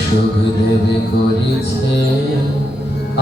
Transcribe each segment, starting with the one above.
সুখদেবে করেছে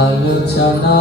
আলোচনা,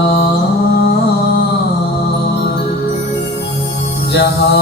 যাহা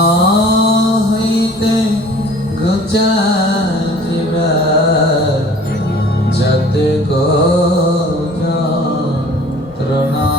হইতে গুচাইবে যতে যন্ত্রণা।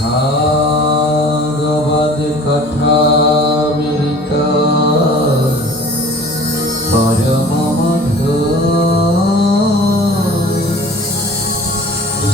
ভাগবত কথামৃত পরম মধু,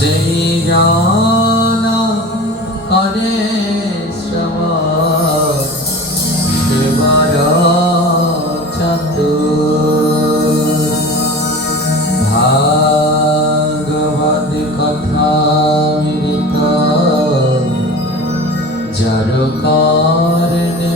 যেই জন করে শ্রবণ সেবার চাতুর। ভাগবত কথামৃত যার কারণে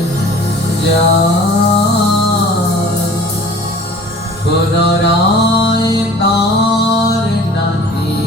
পুনরায় তার নাহি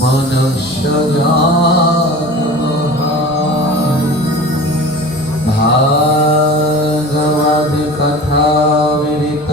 মনুষ্য জন্ম হয়। ভাগবত কথামৃত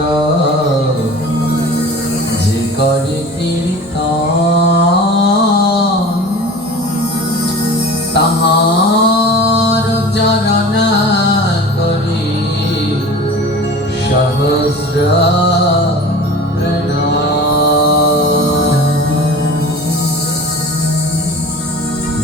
যে করে কীর্তন, তাহার চরণ করি সহস্র প্রণাম।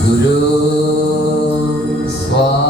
গুরু স্বাসৎ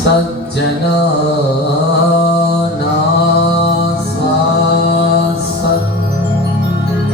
সজ্জন নাস্বাসৎ,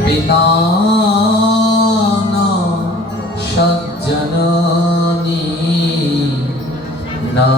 পিতা সজ্জননী না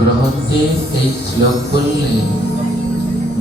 গ্রহণকে এই শ্লোক বললেন,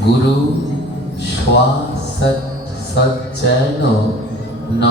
গুরু স্বাসৎ সজ্জন ন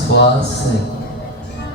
স্বাসৎ,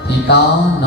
পিতা ন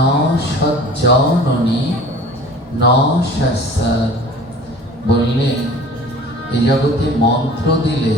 সজ্জননী ন স্বাসৎ। বললেন এই জগতে মন্ত্র দিলে,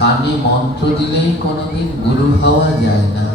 কানে মন্ত্র দিলেই কোনোদিন গুরু হওয়া যায় না।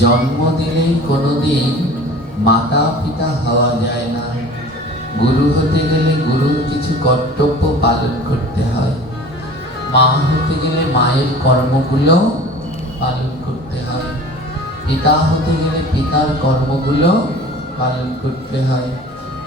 জন্ম দিলেই কোনোদিন মাতা পিতা হওয়া যায় না। গুরু হতে গেলে গুরুর কিছু কর্তব্য পালন করতে হয়। মা হতে গেলে মায়ের কর্মগুলো পালন করতে হয়। পিতা হতে গেলে পিতার কর্মগুলো পালন করতে হয়।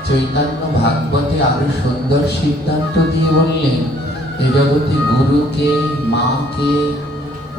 চৈতন্য ভাগবতে আরো সুন্দর সিদ্ধান্ত দিয়ে বললেন, এই জগতে গুরুকে, মাকে,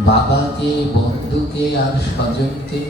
বাবাকে, বন্ধুকে আর স্বজনকে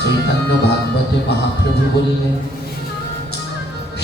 চৈতন্য ভাগবতে মহাপ্রভু বললেন,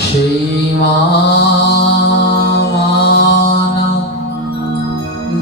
সেই মা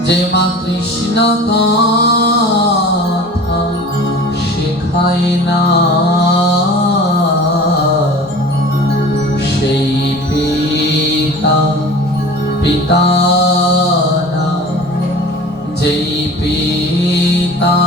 যে মা কৃষ্ণ কথা শেখায় না, সেই পিতা পিতা না, যেই পিতা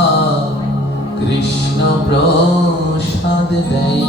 কৃষ্ণ প্রসাদ দেয়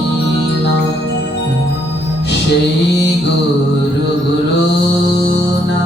না, সেই গুরু গুরু না,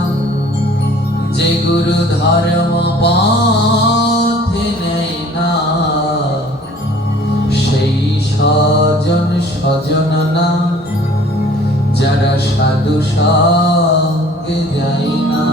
যে গুরু ধর্ম পথে নেয় না, সেই স্বজন স্বজন না, যারা সাধু সঙ্গে যায় না,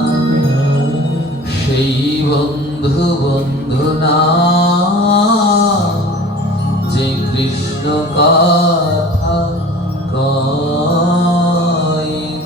সেই বন্ধু বন্ধু না, যে কৃষ্ণ কথা কয়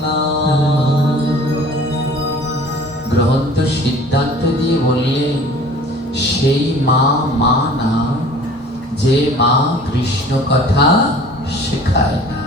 না। গ্রন্থ সিদ্ধান্ত দিয়ে বললেন, সেই মা মা না, যে মা কৃষ্ণ কথা শেখায় না।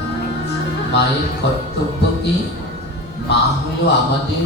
মায়ের কর্তব্য কি? মা হলো আমাদের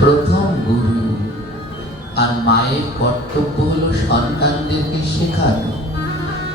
প্রথম গুরু, আর মায়ের কর্তব্য হলো সন্তানদেরকে শেখানো।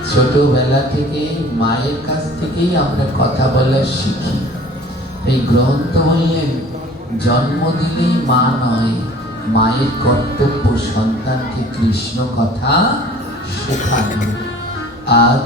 ছোটবেলা থেকে মায়ের কাছ থেকেই আমরা কথা বলা শিখি। এই গ্রন্থ বললেন, জন্ম দিলেই মা নয়, মায়ের কর্তব্য সন্তানকে কৃষ্ণ কথা শেখানো। আজ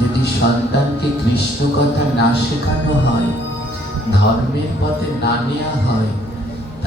যদি সন্তানকে কৃষ্ণ কথা না শেখানো হয়, ধর্মের পথে না নেওয়া হয়,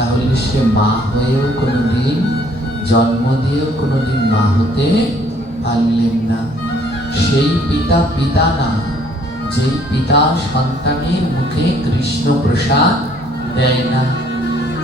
তাহলে সে মা হয়েও কোনোদিন, জন্ম দিয়েও কোনোদিন মা হতে পারলেন না। সেই পিতা পিতা না, যেই পিতা সন্তানের মুখে কৃষ্ণ প্রসাদ দেয় না।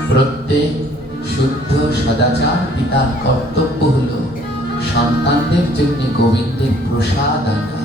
প্রত্যেক শুদ্ধ সদাচার পিতার কর্তব্য হলো সন্তানদের জন্য গোবিন্দের প্রসাদ আনা।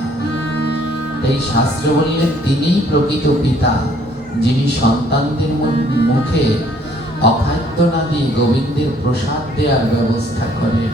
এই শাস্ত্র বললেন তিনিই প্রকৃত পিতা, যিনি সন্তানদের মুখে অখাদ্য না দিয়ে গোবিন্দের প্রসাদ দেওয়ার ব্যবস্থা করেন।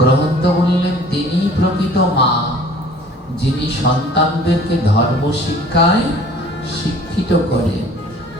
গ্রন্থ বললেন তিনিই প্রকৃত মা, যিনি সন্তানদেরকে ধর্ম শিক্ষায় শিক্ষিত করেন।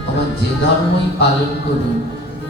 আবার যে ধর্মই পালন করুন,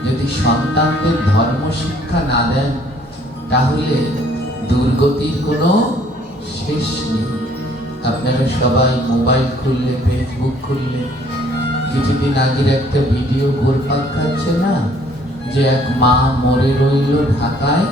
যদি সন্তানদের ধর্ম শিক্ষা না দেন, তাহলে দুর্গতির কোনো শেষ নেই। আপনারা সবাই মোবাইল খুললে, ফেসবুক খুললে, কিছুদিন আগের একটা ভিডিও ঘুরপাক খাচ্ছে না, যে এক মা মরে রইল ঢাকায়,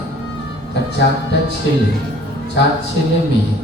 তার 4টা ছেলে, 4 ছেলে মেয়ে,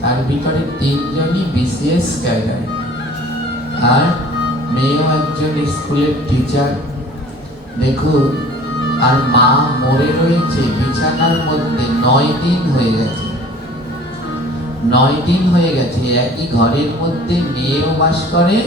তার ভিতরে 3জনই বিসিএস ক্যাডার, আর মেয়েও একজন স্কুলের টিচার। দেখুন, আর মা মরে রয়েছে বিছানার মধ্যে, 9 দিন হয়ে গেছে। 9 দিন হয়ে গেছে, একই ঘরের মধ্যে মেয়েও বাস করে,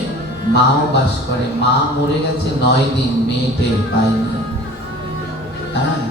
মাও বাস করে। মা মরে গেছে 9 দিন, মেয়ে টের পায়নি। হ্যাঁ,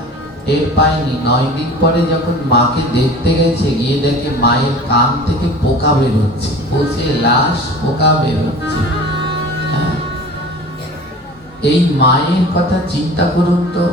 টের পায়নি। 9 দিন পরে যখন মাকে দেখতে গেছে, গিয়ে দেখে মায়ের কান থেকে পোকা বেরোচ্ছে, পচে লাশ, পোকা বেরোচ্ছে। এই মায়ের কথা চিন্তা করুন তো,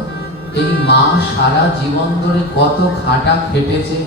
এই মা সারা জীবন ধরে কত খাটা খেটেছে।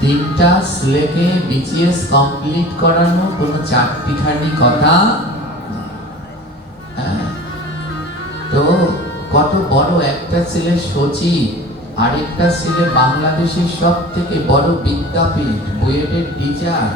3টা ছেলেকে বিসিএস কমপ্লিট করানো কোনো চারটিখানি কথা। তো কত বড়, একটা ছেলে সচিব, আরেকটা ছেলে বাংলাদেশের সব থেকে বড় বিদ্যাপীঠ বুয়েটের টিচার,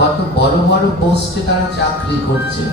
কত বড় বড় পোস্টে তারা চাকরি করছে।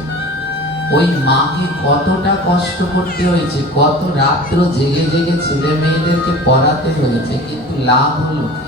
ওই মাকে কতটা কষ্ট করতে হয়েছে, কত রাত্র জেগে জেগে ছেলে মেয়েদেরকে পড়াতে হয়েছে, কিন্তু লাভ হলো কি?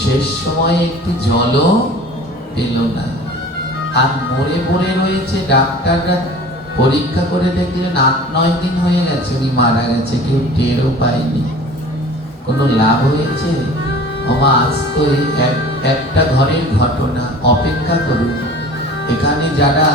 শেষ সময়ে একটু জলও পেল না, আর মরে পড়ে রয়েছে। ডাক্তাররা পরীক্ষা করে দেখলেন 8-9 দিন হয়ে গেছে, উনি মারা গেছে, কেউ টেরও পায়নি। কোনো লাভ হয়েছে? আজ তো একটা ঘরের ঘটনা। অপেক্ষা করুন, এখানে যারা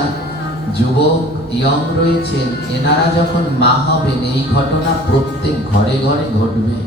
যুবক ইয়ং রয়েছেন, এনারা যখন মা হবেন, এই ঘটনা প্রত্যেক ঘরে ঘরে ঘটবে।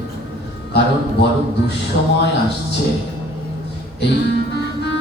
কারণ বড় দুঃসময় আসছে।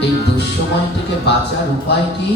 এই দুঃসময় থেকে বাঁচার উপায় কি?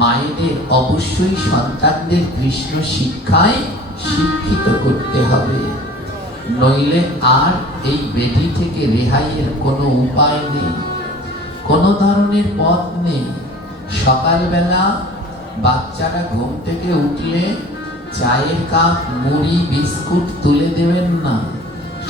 মায়েদের অবশ্যই সন্তানদের কৃষ্ণ শিক্ষায় শিক্ষিত করতে হবে, নইলে আর এই বেদি থেকে রেহাইয়ের কোনো উপায় নেই, কোনো ধরনের পথ নেই। সকালবেলা বাচ্চারা ঘুম থেকে উঠলে চায়ের কাপ, মুড়ি, বিস্কুট তুলে দেবেন না।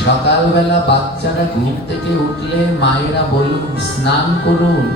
সকালবেলা বাচ্চারা ঘুম থেকে উঠলে মায়েরা বলুন স্নান করুন,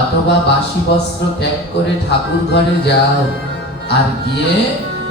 অথবা বাসি বস্ত্র ত্যাগ করে ঠাকুর ঘরে যাও, আর গিয়ে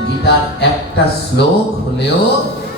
গীতার একটা শ্লোক হলেও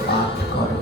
পাঠ করো।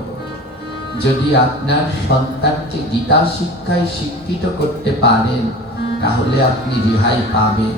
যদি আপনার সন্তানকে গীতা শিক্ষায় শিক্ষিত করতে পারেন, তাহলে আপনি রেহাই পাবেন।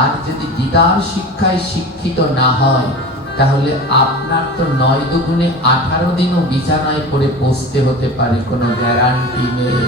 আর যদি গীতার শিক্ষায় শিক্ষিত না হয়, তাহলে আপনার তো 9 দুগুণে 18 দিনও বিছানায় পড়ে বসতে হতে পারে, কোনো গ্যারান্টি নেই।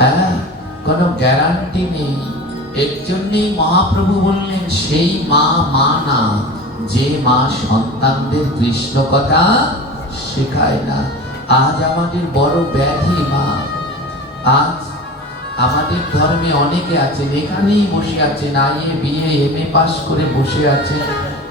হ্যাঁ, কোনো গ্যারান্টি নেই। এর জন্যই মহাপ্রভু বললেন সেই মা মা না, যে মা সন্তানদের কৃষ্ণ কথা শেখায় না। আজ আমাদের বড় ব্যাধি মা। আজ আমাদের ধর্মে অনেকে আছেন, এখানেই বসে আছেন, IA BA MA পাস করে বসে আছেন,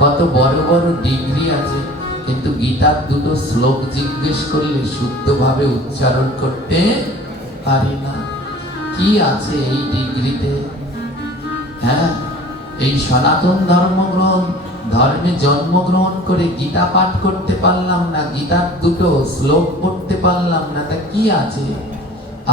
কত বড় বড় ডিগ্রি আছে, কিন্তু গীতার 2টো শ্লোক জিজ্ঞেস করলে শুদ্ধভাবে উচ্চারণ করতে পারি না। কি আছে এই ডিগ্রিতে? হ্যাঁ, এই সনাতন ধর্মে জন্মগ্রহণ করে গীতা পাঠ করতে পারলাম না, গীতার 2টো শ্লোক পড়তে পারলাম না, তা কি আছে?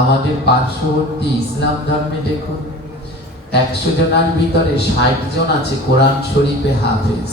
আমাদের পার্শ্ববর্তী ইসলাম ধর্মে দেখুন, 100 জনের ভিতরে 60 জন আছে কোরআন শরীফে হাফেজ।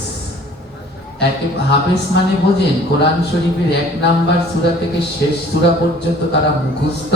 হাফেজ মানে বোঝেন, কোরআন শরীফের 1 নাম্বার সূরা থেকে শেষ সূরা পর্যন্ত তারা মুখস্থ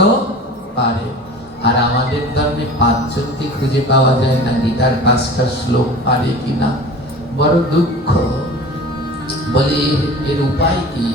পারে। আর আমাদের ধর্মে 5 জনকে খুঁজে পাওয়া যায় না গীতার 5টা শ্লোক পারে কিনা। বড় দুঃখ। বলে এর উপায় কি?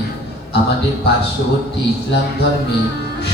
আমাদের পার্শ্ববর্তী ইসলাম ধর্মে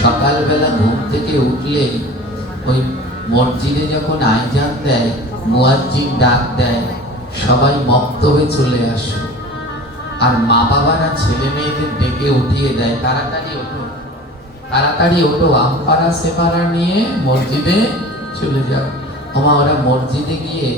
সকালবেলা ঘুম থেকে উঠলে ওই মসজিদে যখন আইজান দেয়, মুয়াজ্জিন ডাক দেয়, সবাই মক্তবে চলে আসো। আর মা বাবারা ছেলে মেয়েদের ডেকে উঠিয়ে দেয়, তাড়াতাড়ি ওঠো, তাড়াতাড়ি ওঠো, আমপাড়া সেপাড়া নিয়ে মসজিদে চলে যাও। ওরা মসজিদে গিয়ে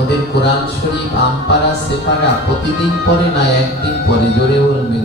ওদের কোরআন শরীফ আমপাড়া সেপাড়া প্রতিদিন পড়ে না, একদিন পরে। জোরে বলবেন,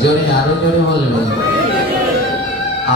জোরে, আরো জোরে বলবেন।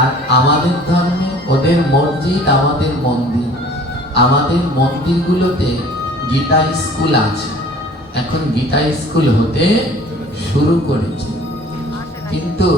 আর আমাদের ধর্মে ওদের মসজিদ, আমাদের মন্দির। আমাদের মন্দিরগুলোতে গীতা স্কুল আছে, এখন গীতা স্কুল হতে শুরু করেছে। কিন্তু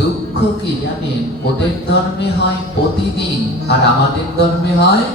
দুঃখ কি জানেন? ওদের ধর্মে হয় প্রতিদিন, আর আমাদের ধর্মে হয়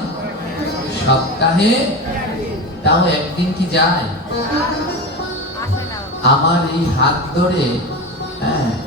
সপ্তাহে, তাও একদিন কি যায়? আমার এই হাত ধরে,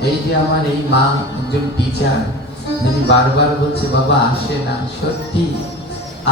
এই যে আমার এই মা একজন টিচার, যিনি বারবার বলছে বাবা আসে না, সত্যি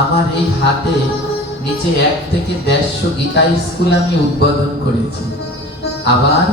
আমার এই হাতে নিচে 1 থেকে 150 গীতা স্কুল আমি উদ্বোধন করেছি, আবার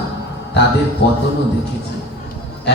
তাদের পতনও দেখেছি।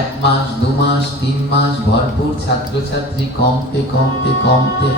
1 মাস, 2 মাস, 3 মাস ভরপুর ছাত্রছাত্রী, কমতে কমতে কমতে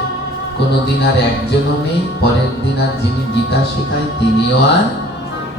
কোনোদিন আর একজনও নেই। পরের দিন আর যিনি গীতা শেখায় তিনিও আর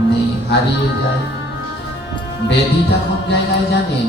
নেই, হারিয়ে যায়। ব্যাধিটা কোন জায়গায় জানেন?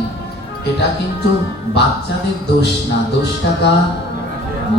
এটা কিন্তু বাচ্চাদের দোষ না, দোষটা কার?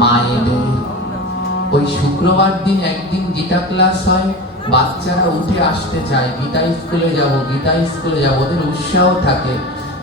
মায়েদের। ওই শুক্রবার দিন একদিন গীতা ক্লাস হয়, বাচ্চারা উঠে আসতে চায়, গীতা স্কুলে যাব, গীতা স্কুলে যাব, ওদের উৎসাহ থাকে।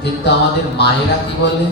কিন্তু আমাদের মায়েরা কি বলে?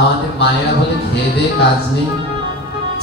আমাদের মায়েরা বলে খেয়ে দে, কাজ নেই,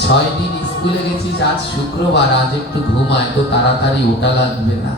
6 দিন স্কুলে গেছিস, আজ শুক্রবার, আজ একটু ঘুমায়, তো তাড়াতাড়ি ওঠা লাগবে না।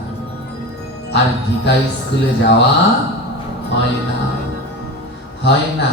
আর গীতা স্কুলে যাওয়া হয় না, হয় না।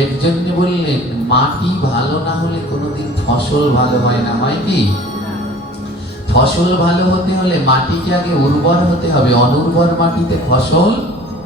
এর জন্য বললেন মাটি ভালো না হলে কোনোদিন ফসল ভালো হয় না। হয় কি? ফসল ভালো হতে হলে মাটিকে আগে উর্বর হতে হবে, অনুর্বর মাটিতে ফসল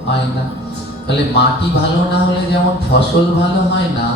হয় না। বলে মাটি ভালো না হলে যেমন ফসল ভালো হয় না,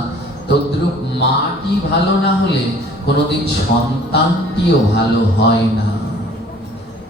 তদ্রূপ মাটি ভালো না হলে কোনোদিন সন্তানটিও ভালো হয় না।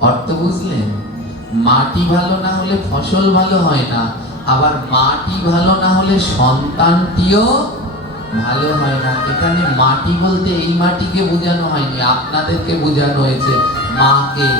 অর্থ বুঝলেন? মাটি ভালো না হলে ফসল ভালো হয় না, আবার মাটি ভালো না হলে সন্তানটিও ভালো হয় না। এখানে মাটি বলতে এই মাটিকে বোঝানো হয়নি, আপনাদেরকে বোঝানো হয়েছে, মাকে,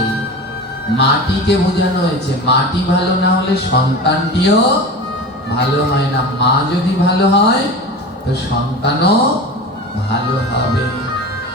মাটিকে বোঝানো হয়েছে। মাটি ভালো না হলে সন্তানটিও ভালো হয় না। মা যদি ভালো হয় তো সন্তানও ভালো হবে।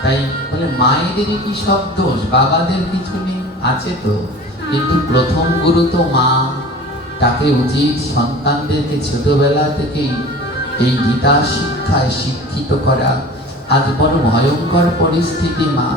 তাই বলে মায়েদেরই কি সব দোষ, বাবাদের কিছু নেই? আছে তো, কিন্তু প্রথম গুরু তো মা। তাকে উচিত সন্তানদেরকে ছোটবেলা থেকেই এই গীতা শিক্ষায় শিক্ষিত করা। আজ বড় ভয়ঙ্কর পরিস্থিতি মা।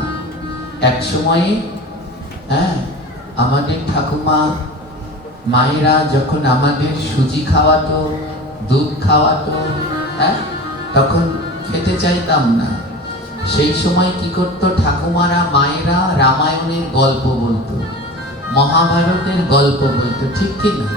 এক সময়ে আমাদের ঠাকুমা মায়েরা যখন আমাদের সুজি খাওয়াতো, দুধ খাওয়াতো, তখন খেতে চাইতাম না। সেই সময় কি করতো ঠাকুমারা, মায়েরা রামায়ণের গল্প বলতো, মহাভারতের গল্প বলতো, ঠিক কি না?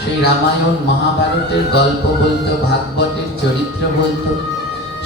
সেই রামায়ণ মহাভারতের গল্প বলতো, ভাগবতের চরিত্র বলতো,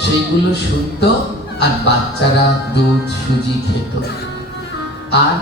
সেইগুলো শুনতো, আর বাচ্চারা দুধ সুজি খেত। আর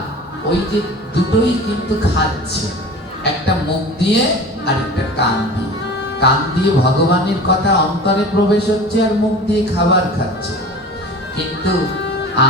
ওই যে দুটোই কিন্তু খাচ্ছে, একটা মুখ দিয়ে আর একটা কান দিয়ে। কান দিয়ে ভগবানের কথা অন্তরে প্রবেশ হচ্ছে, আর মুখ দিয়ে খাবার খাচ্ছে। কিন্তু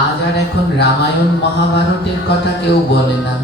আজ আর এখন রামায়ণ মহাভারতের কথা কেউ বলে না।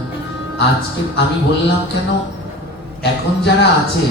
আজকে আমি বললাম কেন, এখন যারা আছে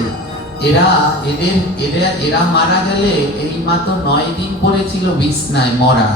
এরা মারা গেলে এই মাত্র 9 দিন পরে ছিল বিছনায় মরা,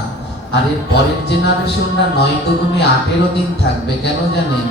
আর এর পরের জেনারেশনরা 9 দুগুণে 18 দিন থাকবে। কেন জানেন?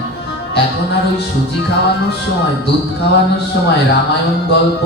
এখন আর ওই সুজি খাওয়ানোর সময়, দুধ খাওয়ানোর সময় রামায়ণ গল্প,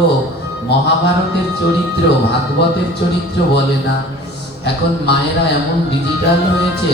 মহাভারতের চরিত্র, ভাগবতের চরিত্র বলে না। এখন মায়েরা এমন ডিজিটাল হয়েছে,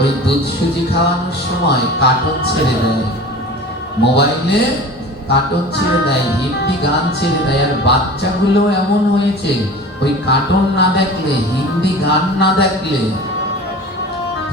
ওই দুধ সুজি খাওয়ানোর সময় কার্টুন ছেড়ে দেয়, মোবাইলে কার্টুন ছেড়ে দেয়, হিন্দি গান ছেড়ে দেয়। আর বাচ্চাগুলো এমন হয়েছে, ওই কার্টুন না দেখলে, হিন্দি গান না দেখলে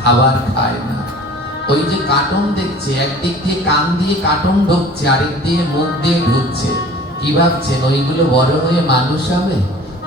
খাবার খায় না। ওই যে কার্টুন দেখছে, একদিক দিয়ে কান দিয়ে কার্টুন ঢুকছে, আরেক দিয়ে মুখ দিয়ে ঢুকছে। কি ভাবছেন ওইগুলো বড় হয়ে মানুষ হবে?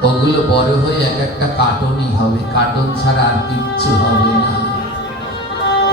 ওগুলো বড় হয়ে এক একটা কার্টুনই হবে, কার্টুন ছাড়া আর কিচ্ছু হবে না।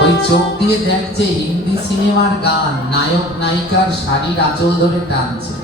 ওই চোখ দিয়ে দেখছে হিন্দি সিনেমার গান, নায়ক নায়িকার শাড়ির আঁচল ধরে টানছে,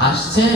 হাসছে।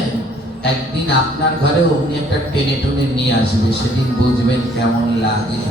একদিন আপনার ঘরে অমনি একটা টেনে টুনে নিয়ে আসবে, সেদিন বুঝবেন কেমন লাগে।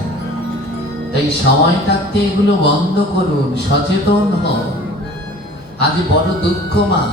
তাই সময় থাকতে এগুলো বন্ধ করুন, সচেতন হন। আজ বড় দুঃখ মা,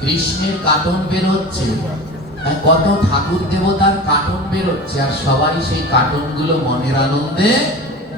কৃষ্ণের কার্টুন বেরোচ্ছে, কত ঠাকুর দেবতার কার্টুন বেরোচ্ছে, আর সবাই সেই কার্টুনগুলো মনের আনন্দে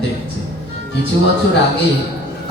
দেখছে। কিছু বছর আগে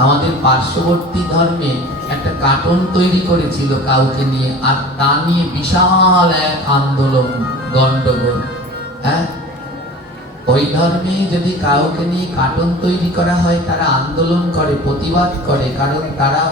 আমাদের পার্শ্ববর্তী ধর্মে একটা কার্টুন তৈরি করেছিল কাউকে নিয়ে, আর তা নিয়ে বিশাল এক আন্দোলন, গন্ডগোল। হ্যাঁ, ওই ধর্মে যদি কাউকে নিয়ে কার্টুন তৈরি করা হয়, তারা আন্দোলন করে, প্রতিবাদ করে, কারণ তারা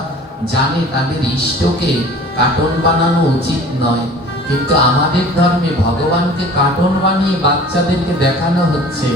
জানে তাদের ইষ্টকে কার্টুন বানানো উচিত নয়। কিন্তু আমাদের ধর্মে ভগবানকে কার্টুন বানিয়ে বাচ্চাদেরকে দেখানো হচ্ছে,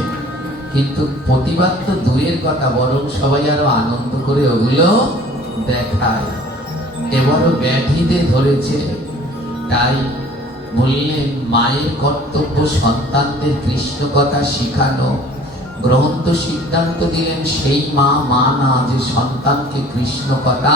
কিন্তু প্রতিবাদ তো দূরের কথা, বরং সবাই আরো আনন্দ করে ওগুলো দেখায়। এবারও ব্যাধিতে ধরেছে, তাই বললেন মায়ের কর্তব্য সন্তানদের কৃষ্ণ কথা শিখানো। গ্রহন্ত সিদ্ধান্ত দিলেন সেই মা না, যে সন্তানকে কৃষ্ণ কথা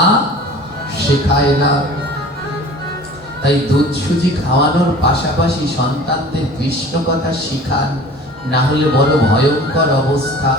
শেখায় না। তাই দুধ সুজি খাওয়ানোর পাশাপাশি সন্তানদের কৃষ্ণ কথা শিখান, না হলে বড় ভয়ঙ্কর অবস্থা।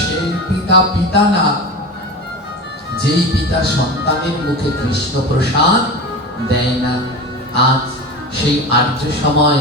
সেই পিতা না, যেই পিতা সন্তানের মুখে কৃষ্ণ প্রসাদ দেয় না। আজ সেই আর্য সময়,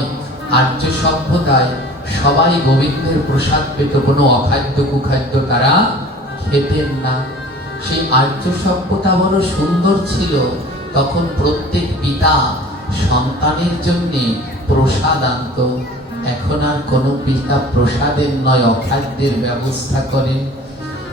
আর্য সভ্যতায় সবাই গোবিন্দের প্রসাদ পেত, কোনো অখাদ্য কুখাদ্য তারা খেতেন না। সেই আর্য সভ্যতা বড় সুন্দর ছিল। তখন প্রত্যেক পিতা সন্তানের জন্য প্রসাদ আনত। এখন আর কোনো পিতা প্রসাদের নয়, অখাদ্যের ব্যবস্থা করেন।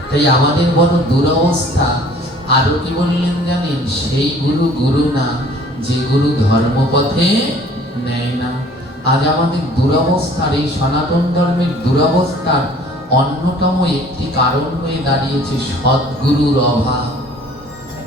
তাই আমাদের বড় দুরবস্থা। আরো কি বললেন জানেন? সেই গুরু না, যে গুরু ধর্মপথে নেয় না। আজ আমাদের দুরবস্থার, এই সনাতন ধর্মের দুরবস্থার অন্যতম একটি কারণ হয়ে দাঁড়িয়েছে সদ্গুরুর অভাব।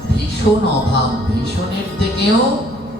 ভীষণ অভাব, ভীষণের থেকেও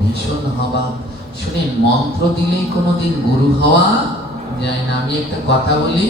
ভীষণ অভাব। শুনেন, মন্ত্র দিলেই কোনোদিন গুরু হওয়া যায় না। আমি একটা কথা বলি,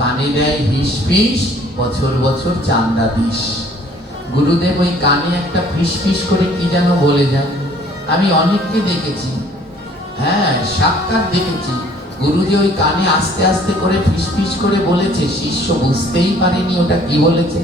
কানে দেয় হিস ফিস, বছর বছর চান্দা দিস। গুরুদেব ওই কানে একটা ফিস ফিস করে কি যেন বলে যায়। আমি অনেককে দেখেছি, হ্যাঁ সাক্ষাৎ দেখেছি, গুরু যে ওই কানে আস্তে আস্তে করে ফিস ফিস করে বলেছে, শিষ্য বুঝতেই পারেনি ওটা কি বলেছে।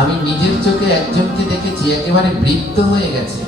আমি নিজের চোখে একজনকে দেখেছি, একেবারে বৃদ্ধ হয়ে গেছে,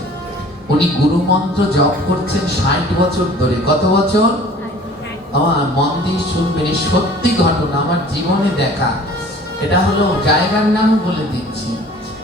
উনি গুরু মন্ত্র জপ করছেন 60 বছর ধরে। কত বছর? আমার মন দিয়ে শুনবেন, সত্যি ঘটনা, আমার জীবনে দেখা। এটা হলো, জায়গার নাম বলে দিচ্ছি,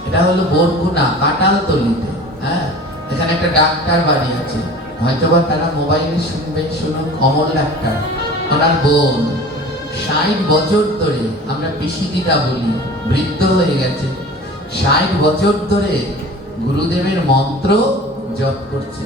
এটা হলো বরগুনা কাটালতলিতে। হ্যাঁ, এখানে একটা ডাক্তার বাড়ি আছে, হয়তোবা তারা মোবাইলে শুনবেন, শুনুন। কমল ডাক্তার, ওনার বোন 60 বছর ধরে, আমরা পিসি দিদা বলি, বৃদ্ধ হয়ে গেছে, 60 বছর ধরে গুরুদেবের মন্ত্র জপ করছে।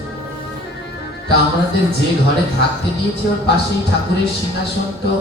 তা আমাদের যে ঘরে থাকতে দিয়েছে, ওর পাশেই ঠাকুরের সিংহাসন, তো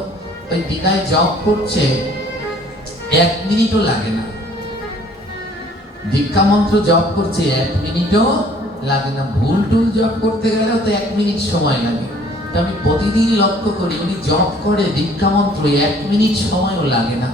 ওই দিদায় জপ করছে, 1 মিনিটও লাগে না। দীক্ষা মন্ত্র জপ করছে, 1 মিনিটও লাগে না। ভুল টুল জপ করতে গেলেও তো 1 মিনিট সময় লাগে। তো আমি প্রতিদিন লক্ষ্য করি, উনি জপ করে দীক্ষা মন্ত্র, 1 মিনিট সময়ও লাগে না।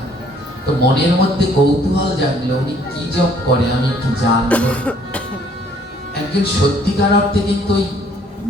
তো মনের মধ্যে কৌতূহল জাগলো, উনি কি জপ করে, আমি একটু জানবো। একজন সত্যিকার অর্থে কিন্তু ওই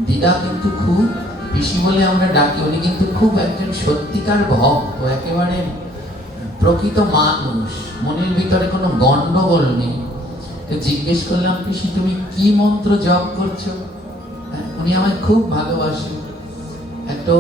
দিদা কিন্তু খুব, পিসি বলে আমরা ডাকি, উনি কিন্তু খুব একজন সত্যিকার ভক্ত, একেবারে প্রকৃত মানুষ, মনের ভিতরে কোনো গন্ডগোল নেই। তো জিজ্ঞেস করলাম, পিসি তুমি কি মন্ত্র জপ করছো? উনি আমায় খুব ভালোবাসেন। একটু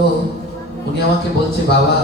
উনি আমাকে বলছে, বাবা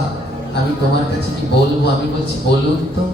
আমি তোমার কাছে কি বলবো? আমি বলছি বলুন তো।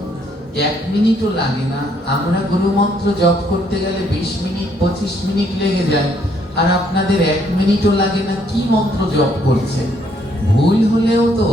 1 মিনিটও লাগে না। আমরা গুরু মন্ত্র জপ করতে গেলে 20 মিনিট 25 মিনিট লেগে যায়, আর আপনাদের 1 মিনিটও লাগে না। কি মন্ত্র জপ করছে? ভুল হলেও তো,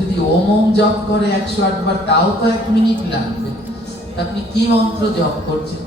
যদি ওম ওম জপ করে 108 বার, তাও তো 1 মিনিট লাগবে। আপনি কি মন্ত্র জপ করছেন?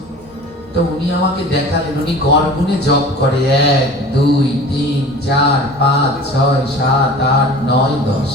তো উনি আমাকে দেখালেন, উনি গড় গুণে জপ করে, 1 2 3 4 5 6 7 8 9 10,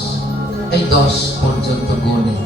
এই 10 পর্যন্ত গুণে।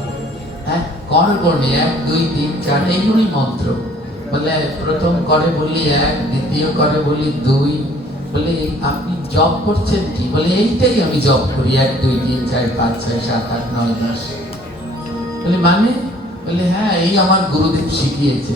হ্যাঁ, গড় গুণে 1 2 3 4, এইগুলি মন্ত্র। বলে প্রথম করে বলি 1, দ্বিতীয় করে বলি 2। বলে আপনি জপ করছেন কি? বলে এইটাই আমি জপ করি, 1 2 3 4 5 6 7 8 9 10। বলে মানে? বললে হ্যাঁ, এই আমার গুরুদেব শিখিয়েছে।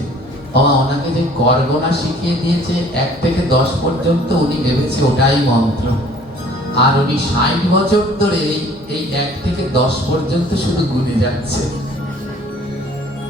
ওনাকে যে করগণা শিখিয়ে দিয়েছে 1 থেকে 10 পর্যন্ত, উনি ভেবেছে ওটাই মন্ত্র। আর উনি 60 বছর ধরে এই 1 থেকে 10 পর্যন্ত শুধু গুনে যাচ্ছে।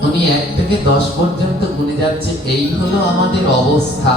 উনি 1 থেকে 10 পর্যন্ত গুনে যাচ্ছে। এই হলো আমাদের অবস্থা।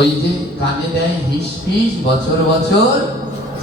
ওই যে কানে দেয় হিসপিস, বছর বছর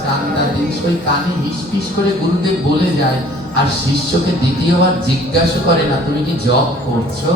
চান্দা দিন, ওই কানে হিসপিস করে গুরুদেব বলে যায়, আর শিষ্যকে দ্বিতীয়বার জিজ্ঞাসা করে না, তুমি কি জপ করছো?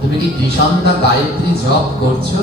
তুমি কি ত্রিসন্ধ্যা গায়ত্রী জপ করছো?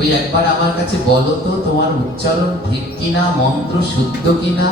ওই একবার আমার কাছে বলো তো তোমার উচ্চারণ ঠিক কিনা, মন্ত্র শুদ্ধ কিনা।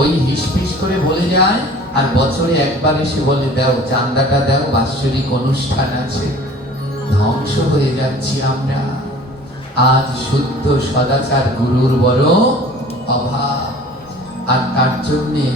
ওই হিসপিস করে বলে যায়, আর বছরে একবার এসে বলে দাও, চান্দাটা দাও, বাৎসরিক অনুষ্ঠান আছে। ধ্বংস হয়ে যাচ্ছি আমরা। আজ শুদ্ধ সদাচার গুরুর বড় অভাব, আর তার জন্যে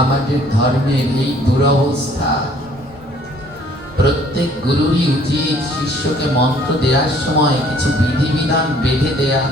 আমাদের ধর্মের এই দুরবস্থা। প্রত্যেক গুরুরই উচিত শিষ্যকে মন্ত্র দেওয়ার সময় কিছু বিধিবিধান বেঁধে দেয়া,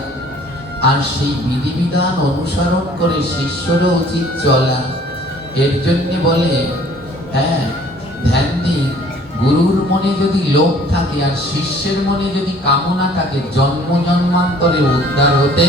আর সেই বিধিবিধান অনুসরণ করে শিষ্যরও উচিত চলা। এর জন্যে বলে হ্যাঁ, ধ্যান দিন, গুরুর মনে যদি লোভ থাকে আর শিষ্যের মনে যদি কামনা থাকে, জন্ম জন্মান্তরে উদ্ধার হতে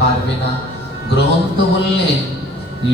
পারবে না। গ্রন্থ বললেন,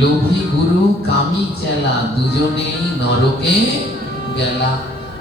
লোভী গুরু কামি চেলা, দুজনেই নরকে গেলা।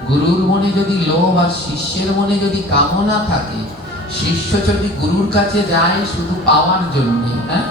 গুরুর মনে যদি লোভ আর শিষ্যের মনে যদি কামনা থাকে, শিষ্য যদি গুরুর কাছে যায় শুধু পাওয়ার জন্য, হ্যাঁ,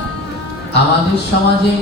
আমাদের সমাজে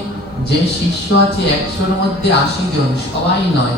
যে শিষ্য আছে 100-র মধ্যে 80 জন, সবাই নয়,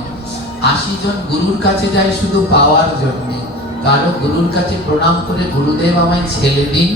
80 জন গুরুর কাছে যায় শুধু পাওয়ার জন্য। কারো গুরুর কাছে প্রণাম করে গুরুদেব আমায় ছেলে দিন,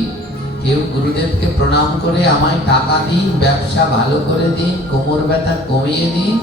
কেউ গুরুদেবকে প্রণাম করে আমায় টাকা দিন, ব্যবসা ভালো করে দিন, কোমর ব্যথা কমিয়ে দিন,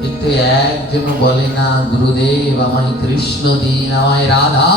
কিন্তু একজন বলে না গুরুদেব আমায় কৃষ্ণ দিন, আমায় রাধা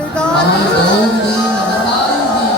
দিন, আমায় গৌর দিন, আমায় দিন।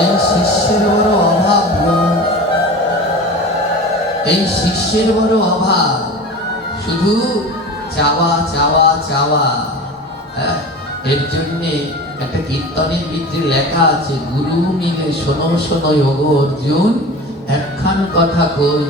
এই শিষ্যের বড় অভাব, এই শিষ্যের বড় অভাব। শুধু চাওয়া চাওয়া চাওয়া। এর জন্যে একটা কীর্তনের ভিতরে লেখা আছে, গুরু মিলে শোনো শোনো ওগো অর্জুন, একখান কথা কই,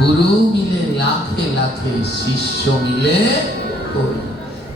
গুরু মিলে লাখে লাখে, শিষ্য মিলে কই।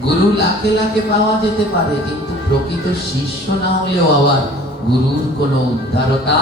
গুরু লাখে লাখে পাওয়া যেতে পারে, কিন্তু প্রকৃত শিষ্য না হলেও আবার গুরুর কোনো উদ্ধারতা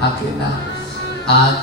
থাকে না। আজ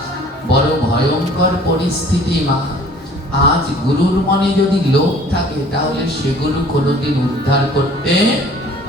বড় ভয়ঙ্কর পরিস্থিতি মা। আজ গুরুর মনে যদি লোভ থাকে, তাহলে সেগুলো কোনোদিন উদ্ধার করতে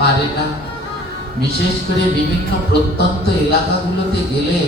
পারে না। বিশেষ করে বিভিন্ন প্রত্যন্ত এলাকাগুলোতে গেলে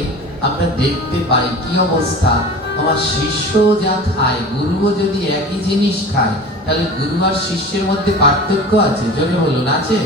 আমরা দেখতে পাই কি অবস্থা। আমার শিষ্য যা খায়, গুরুও যদি একই জিনিস খায়, তাহলে গুরু আর শিষ্যের মধ্যে পার্থক্য আছে? জোরে বলুন, আছে?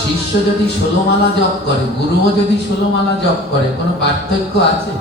শিষ্য যদি 16 মালা জপ করে, গুরুও যদি 16 মালা জপ করে, কোনো পার্থক্য আছে?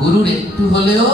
গুরুর একটু হলেও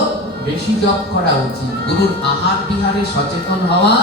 বেশি জপ করা উচিত, গুরুর আহার বিহারে সচেতন হওয়া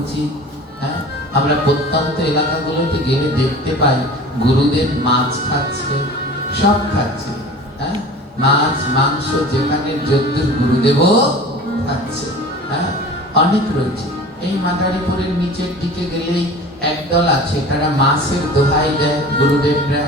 উচিত। হ্যাঁ, আমরা প্রত্যন্ত এলাকাগুলোতে গেলে দেখতে পাই গুরুদেব মাছ খাচ্ছে, সব খাচ্ছে। হ্যাঁ, মাছ মাংস যেখানে যদ্দুর গুরুদেবও খাচ্ছে। হ্যাঁ, অনেক রয়েছে। এই মাদারীপুরের নিচের দিকে গেলেই একদল আছে, তারা মাছের দোহাই দেয় গুরুদেবরা,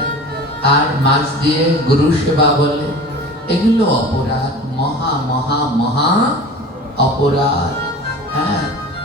আর মাছ দিয়ে গুরু সেবা বলে। এগুলো অপরাধ, মহা মহা মহা অপরাধ। হ্যাঁ,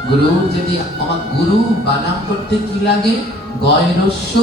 গুরু যদি, আমার গুরু বানাম করতে কি লাগে? গয় রস্য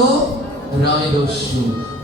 রয় রস্য।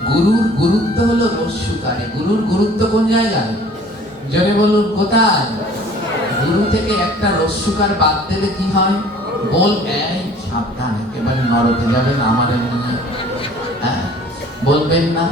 গুরুর গুরুত্ব হলো রস্যকারে। গুরুর গুরুত্ব কোন জায়গায়? জোরে বলুন, কোথায়? গুরু থেকে একটা রস্যকার বাদ দিলে কি হয়? বল, এই সাবধান, একেবারে নরকে যাবেন আমার মনে। হ্যাঁ, বলবেন না।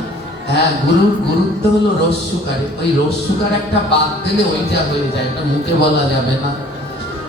হ্যাঁ, গুরুর গুরুত্ব হলো রস্যকারে। ওই রস্যকার একটা বাদ দিলে ওইটা হয়ে যায়, ওটা মুখে বলা যাবে না,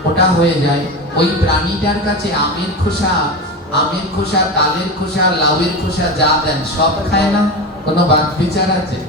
ওটা হয়ে যায়। ওই প্রাণীটার কাছে আমের খোসা, তালের খোসা, লাউয়ের খোসা যা দেন সব খায় না, কোনো বাদ বিচার আছে?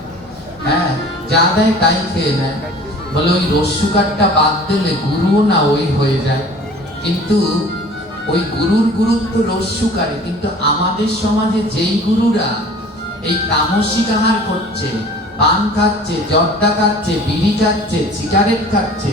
হ্যাঁ, যা দেয় তাই খেয়ে নেয়। বলে ওই রস্যকারটা বাদ দিলে গুরুও না ওই হয়ে যায়। কিন্তু ওই গুরুর গুরুত্ব রস্যকারে। কিন্তু আমাদের সমাজে যেই গুরুরা এই তামসিক আহার করছে, পান খাচ্ছে, জর্দা খাচ্ছে, বিড়ি খাচ্ছে, সিগারেট খাচ্ছে,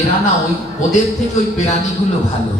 এরা না ওদের থেকে ওই প্রাণীগুলো ভালো।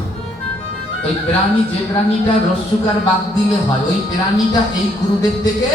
ওই প্রাণী, যে প্রাণীটা রস্যকার বাদ দিলে হয়, ওই প্রাণীটা এই গুরুদের থেকে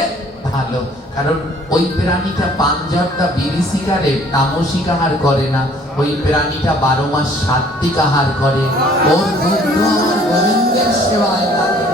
ভালো। কারণ ওই প্রাণীটা পাঞ্জরটা বিড়ি সিগারেট তামসিক আহার করে না, ওই প্রাণীটা 12 মাস সাত্বিক আহার করে। ওর বুদ্ধ আমার গোবিন্দের সেবায় লাগে।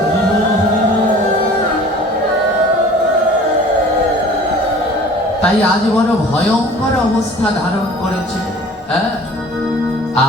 তাই আজ বড় ভয়ঙ্কর অবস্থা ধারণ করেছে। হ্যাঁ,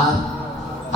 আর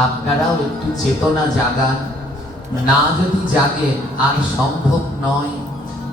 আপনারাও একটু চেতনা জাগান, না যদি জাগেন আর সম্ভব নয়।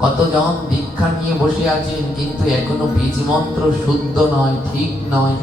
কতজন দীক্ষা নিয়ে বসে আছেন কিন্তু এখনো বীজ মন্ত্র শুদ্ধ নয়, ঠিক নয়।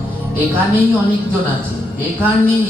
এখানেই অনেকজন আছে, এখানেই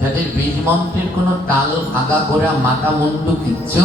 যাদের বীজ মন্ত্রের কোনো তাল আগা করা মাথা মুন্ডু কিচ্ছু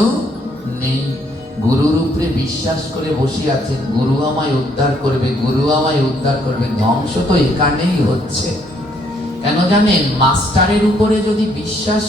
নেই। গুরুর উপরে বিশ্বাস করে বসে আছেন, গুরু আমায় উদ্ধার করবে, গুরু আমায় উদ্ধার করবে। ধ্বংস তো এখানেই হচ্ছে। কেন জানেন? মাস্টারের উপরে যদি বিশ্বাস,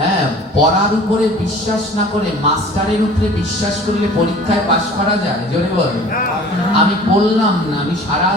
হ্যাঁ, পড়ার উপরে বিশ্বাস না করে মাস্টারের উপরে বিশ্বাস করলে পরীক্ষায় পাশ করা যায়? জোরে বলেন। আমি পড়লাম না, আমি সারা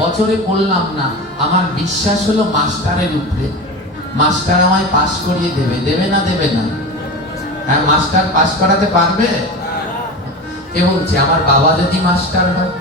বছরে পড়লাম না, আমার বিশ্বাস হলো মাস্টারের উপরে, মাস্টার আমায় পাশ করিয়ে দেবে। দেবে না? দেবে না? হ্যাঁ, মাস্টার পাশ করাতে পারবে? কে বলছে? আমার বাবা যদি মাস্টার হয়,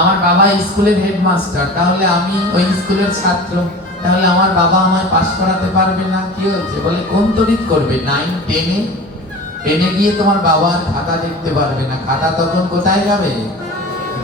আমার বাবা স্কুলের হেডমাস্টার, তাহলে আমি ওই স্কুলের ছাত্র, তাহলে আমার বাবা আমায় পাস করাতে পারবে না? কি হয়েছে? বলে কোন তড়িৎ করবে? 9, 10-এ গিয়ে তোমার বাবার খাতা দেখতে পারবে না। খাতা তখন কোথায় যাবে?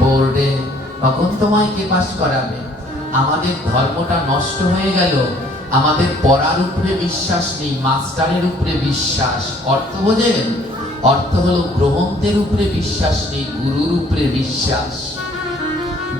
বোর্ডে। তখন তোমায় কে পাস করাবে? আমাদের ধর্মটা নষ্ট হয়ে গেল। আমাদের পড়ার উপরে বিশ্বাস নেই, মাস্টারের উপরে বিশ্বাস। অর্থ বোঝেন? অর্থ হলো গ্রন্থের উপরে বিশ্বাস নেই, গুরুর উপরে বিশ্বাস।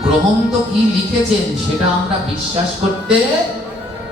গ্রন্থ কি লিখেছেন সেটা আমরা বিশ্বাস করতে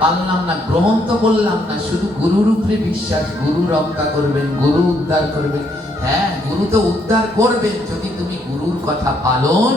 পারলাম না, গ্রন্থ বললাম না, শুধু গুরুর উপরে বিশ্বাস। গুরু রক্ষা করবেন, গুরু উদ্ধার করবেন। হ্যাঁ, গুরু তো উদ্ধার করবেন যদি তুমি গুরুর কথা পালন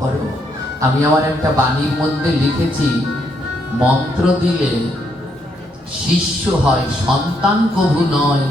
করো। আমি আমার একটা বাণীর মধ্যে লিখেছি, মন্ত্র দিলে শিষ্য হয়, সন্তান কভু নয়।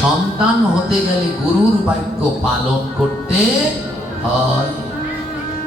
সন্তান হতে গেলে গুরুর বাক্য পালন করতে হয়।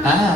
হ্যাঁ,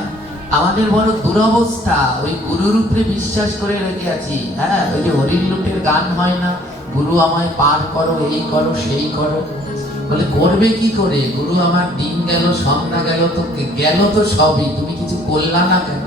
আমাদের বড় দুরবস্থা, ওই গুরুর উপরে বিশ্বাস করে রেখে আছি। হ্যাঁ, ওই যে হরির লুটের গান হয় না, গুরু আমায় পার করো, এই করো, সেই করো। বলে করবে কি করে? গুরু আমার দিন গেল, সন্ধ্যা গেল, তো গেল তো সবই, তুমি কিছু করলা না কেন?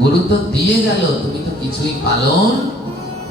গুরু তো দিয়ে গেল, তুমি তো কিছুই পালন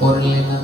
করলে না।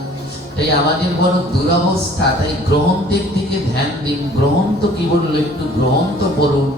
তাই আমাদের বড় দুরবস্থা। তাই গ্রন্থের দিকে ধ্যান দিন। গ্রন্থ কি বললো? একটু গ্রন্থ পড়ুন।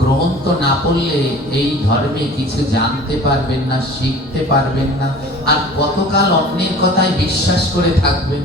গ্রন্থ না পড়লে এই ধর্মে কিছু জানতে পারবেন না, শিখতে পারবেন না। আর কতকাল অন্যের কথায় বিশ্বাস করে থাকবেন?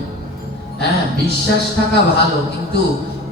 হ্যাঁ, বিশ্বাস থাকা ভালো, কিন্তু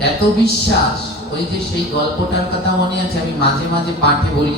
এত বিশ্বাস, ওই যে সেই গল্পটার কথা মনে আছে, আমি মাঝে মাঝে পাঠে বলি।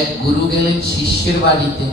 এক গুরু গেলেন শিষ্যের বাড়িতে।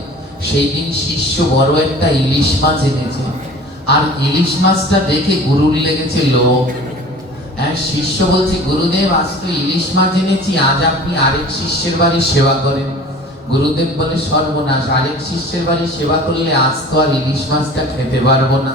সেই দিন শিষ্য বড় একটা ইলিশ মাছ এনেছে, আর ইলিশ মাছটা দেখে গুরুর লেগেছে লোভ। হ্যাঁ, শিষ্য বলছে, গুরুদেব আজ তো ইলিশ মাছ এনেছি, আজ আপনি আরেক শিষ্যের বাড়ি সেবা করেন। গুরুদেব বলে, সর্বনাশ, আরেক শিষ্যের বাড়ি সেবা করলে আজ তো আর ইলিশ মাছটা খেতে পারবো না।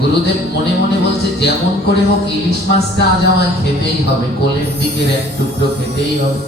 গুরুদেব মনে মনে বলছে, যেমন করে হোক ইলিশ মাছটা আজ আমায় খেতেই হবে, কোলের দিকের এক টুকরো খেতেই হবে।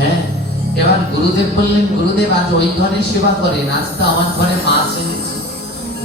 হ্যাঁ, এবার গুরুদেব বললেন, গুরুদেব আজ ওই ঘরে সেবা করেন, আজ তো আমার ঘরে মাছ এনেছি।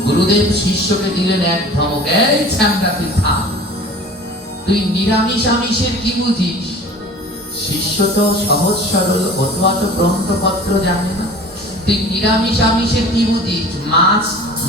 গুরুদেব শিষ্যকে দিলেন এক ধমক, এই ছ্যামড়া তুই থাম, তুই নিরামিষ আমিষের কি বুঝিস? শিষ্য তো সহজ সরল, অত গ্রন্থপত্র জানে না। তুই নিরামিষ আমিষের কি বুঝিস?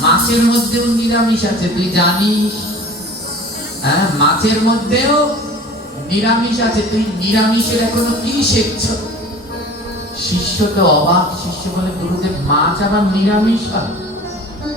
মাছের মধ্যেও নিরামিষ আছে, তুই জানিস? হ্যাঁ, মাছের মধ্যেও নিরামিষ আছে, তুই নিরামিষের এখনো কি শিখছ? শিষ্য তো অবাক। শিষ্য বলে, গুরুদেব মাছ আবার নিরামিষ হয়?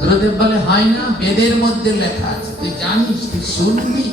গুরুদেব বলে, হয় না, বেদের মধ্যে লেখা আছে, তুই জানিস, তুই শুনবি।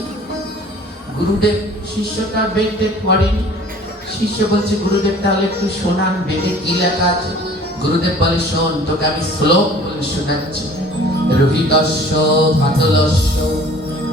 গুরুদেব শিষ্যটা বেদে পড়েনি। শিষ্য বলছে, গুরুদেব তাহলে একটু শোনান, বেদে কি লেখা আছে? গুরুদেব বলে, শোন, তোকে আমি শ্লোক বলে শোনাচ্ছি। রোহিতস্য কাতলস্য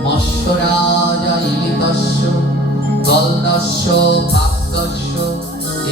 মৎস্যরাজা ইলিতস্য গলদস্য পাপদস্য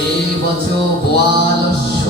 এবচ বোয়ালস্য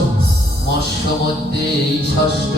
মৎস্য মধ্যে এই ষষ্ঠ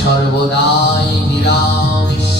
সর্বদাই নিরামিষ।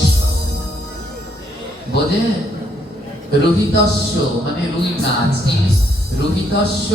বোঝে? রোহিতস্য মানে রুই মাছ, রোহিতস্য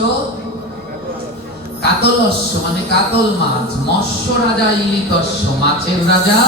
কাতলস্য মানে কাতল মাছ, মৎস্য রাজা ইলিতস্য মাছের রাজা,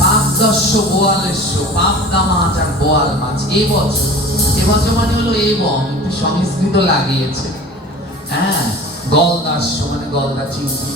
পাপদস্য বোয়ালস্য পাবদা মাছ আর বোয়াল মাছ। এবচ এবছ মানে হলো এবং একটু সংস্কৃত লাগিয়েছে। হ্যাঁ, গলদাস মানে গলদা চিংড়ি।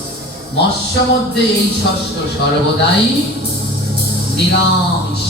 মৎস্য মধ্যে এই ষষ্ঠ সর্বদাই নিরামিষ।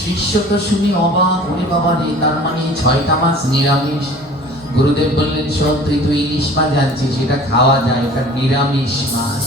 শিষ্য তো শুনি অবাক, ওরে বাবা রে, তার মানে 6টা মাস নিরামিষ। গুরুদেব বললেন, শোন, তুই তো ইলিশ মাছ জানছিস, সেটা খাওয়া যায়, এটা নিরামিষ মাছ।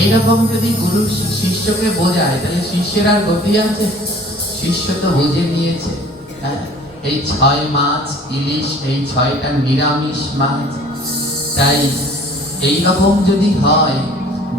এইরকম যদি গুরু শিষ্যকে বোঝায়, তাহলে শিষ্যের আর গতি আছে? শিষ্য তো বুঝে নিয়েছে, হ্যাঁ, এই 6 মাছ ইলিশ, এই 6টা নিরামিষ মাছ। তাই এইরকম যদি হয়,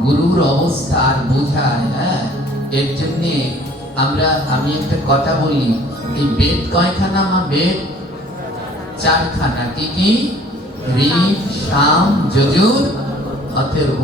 গুরুর অবস্থা আর বোঝায়। হ্যাঁ, এর জন্যে আমি একটা কথা বলি, এই বেদ কয়খানা? আমার বেদ 4খানা। কি কি? ঋক, সাম, যজুর, অথর্ব।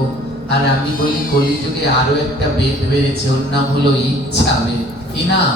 আর আমি বলি, কলিযুগে আরো একটা বেদ বেড়েছে, ওর নাম হলো ইচ্ছা বেদ। কি নাম?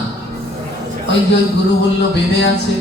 ওই যে ওই গুরু বললো বেদে আছে,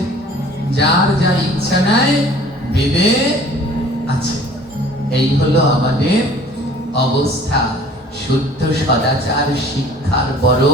যার যা ইচ্ছা নাই বেদে আছে। এই হলো আমাদের অবস্থা। শুদ্ধ সদাচার শিক্ষার বড়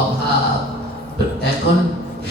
অভাব। এখন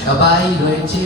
সবাই রয়েছে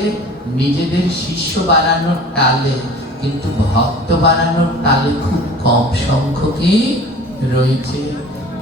নিজেদের শিষ্য বানানোর টালে, কিন্তু ভক্ত বানানোর টালে খুব কম সংখ্যকই রয়েছে।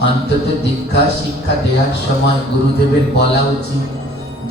অন্তত দীক্ষা শিক্ষা দেওয়ার সময় গুরুদেবের বলা উচিত,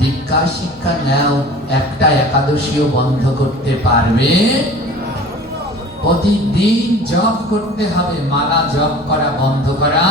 দীক্ষা শিক্ষা নাও, একটা একাদশীও বন্ধ করতে পারবে? প্রতিদিন জপ করতে হবে, মালা জপ করা বন্ধ করা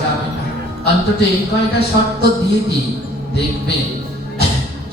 যাবে না। অন্তত এই কয়টা শর্ত দিয়ে দিই, দেখবে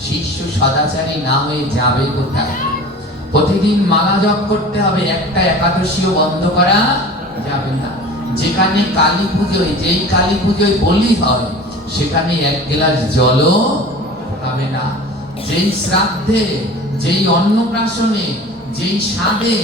শিষ্য সদাচারী না হয়ে যাবে কোথায়। প্রতিদিন মালা জপ করতে হবে, একটা একাদশীও বন্ধ করা যাবে না। যেখানে কালী পুজোয়, যেই কালী পুজোয় বলি হয়, সেখানে 1 গ্লাস জলও হবে না। যেই শ্রাদ্ধে, যেই অন্নপ্রাশনে, যেই স্বাদে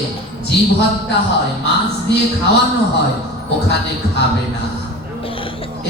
জীব হত্যা হয়, মাছ দিয়ে খাওয়ানো হয়, ওখানে খাবে না।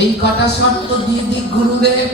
এই কটা শর্ত দিয়ে দিক গুরুদেব,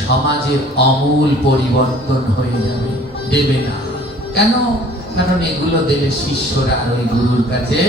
সমাজের আমূল পরিবর্তন হয়ে যাবে। দেবে না কেন? কারণ এগুলো দিলে শিষ্যরা আর ওই গুরুর কাছে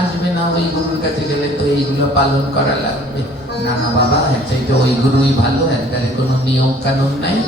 আসবে না। ওই গুরুর কাছে গেলে তো এইগুলো পালন করা লাগবে। না না বাবা, চাইতে ওই গুরুই ভালো, একবারে কোনো নিয়ম কানুন নাই।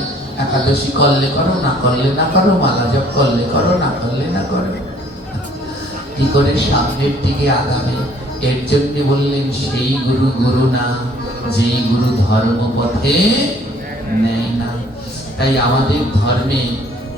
একাদশী করলে করো, না করলে না করো, মালা জপ করলে করো, না করলে না করো। কি করে সামনের দিকে আগাবে? এর জন্য বললেন, সেই গুরু গুরু না, যেই গুরু ধর্ম পথে নেয় না। তাই আমাদের ধর্মে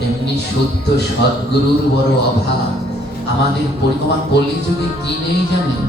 এমনি সত্য সদ্গুরুর বড় অভাব। আমাদের কলিযুগে কি নেই জানেন?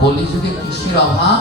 কলিযুগে কিসের অভাব?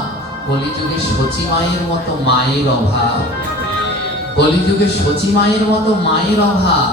কলিযুগে সচী মায়ের মতো মায়ের অভাব। কলিযুগে সচী মায়ের মতো মায়ের অভাব,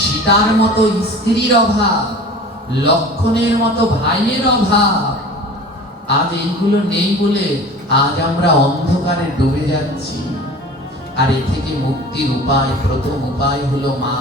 সীতার মতো স্ত্রীর অভাব, লক্ষণের মতো ভাইয়ের অভাব। আজ এইগুলো নেই বলে আজ আমরা অন্ধকারে ডুবে যাচ্ছি। আর এ থেকে মুক্তির উপায়, প্রথম উপায় হলো মা।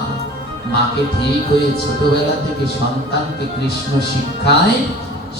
মাকে ঠিক হয়ে ছোটবেলা থেকে সন্তানকে কৃষ্ণ শিক্ষায়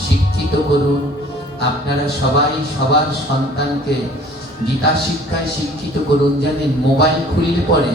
শিক্ষিত করুন। আপনারা সবাই সবার সন্তানকে গীতা শিক্ষায় শিক্ষিত করুন। জানেন, মোবাইল খুললে পরে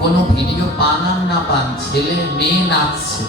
কোনো ভিডিও পান আর না পান, ছেলে মেয়ে নাচছে,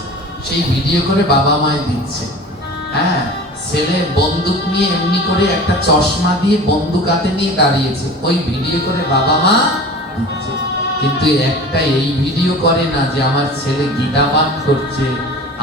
সেই ভিডিও করে বাবা মায় দিচ্ছে। হ্যাঁ, ছেলে বন্দুক নিয়ে এমনি করে একটা চশমা দিয়ে বন্দুক হাতে নিয়ে দাঁড়িয়েছে, ওই ভিডিও করে বাবা মা দিচ্ছে। কিন্তু একটা এই ভিডিও করে না যে আমার ছেলে গীতা পাঠ করছে,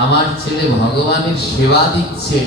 আমার ছেলে ভগবানের সেবা দিচ্ছে।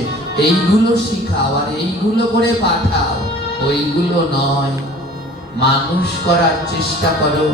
এইগুলো শিখাও আর এইগুলো করে পাঠাও, ওইগুলো নয়। মানুষ করার চেষ্টা করো।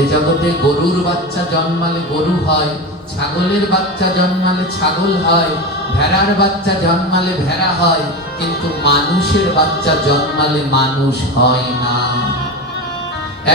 এ জগতে গরুর বাচ্চা জন্মালে গরু হয়, ছাগলের বাচ্চা জন্মালে ছাগল হয়, ভেড়ার বাচ্চা জন্মালে ভেড়া হয়, কিন্তু মানুষের বাচ্চা জন্মালে মানুষ হয় না।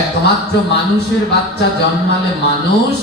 একমাত্র মানুষের বাচ্চা জন্মালে মানুষ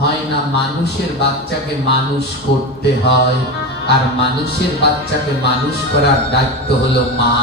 হয় না। মানুষের বাচ্চাকে মানুষ করতে হয়, আর মানুষের বাচ্চাকে মানুষ করার দায়িত্ব হলো মা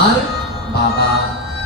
আর বাবা।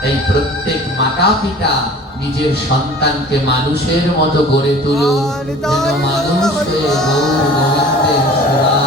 এই প্রত্যেক মাতা পিতা নিজের সন্তানকে মানুষের মতো গড়ে তুলুন, যেন মানুষ হয়ে গৌর গোবিন্দের সেবা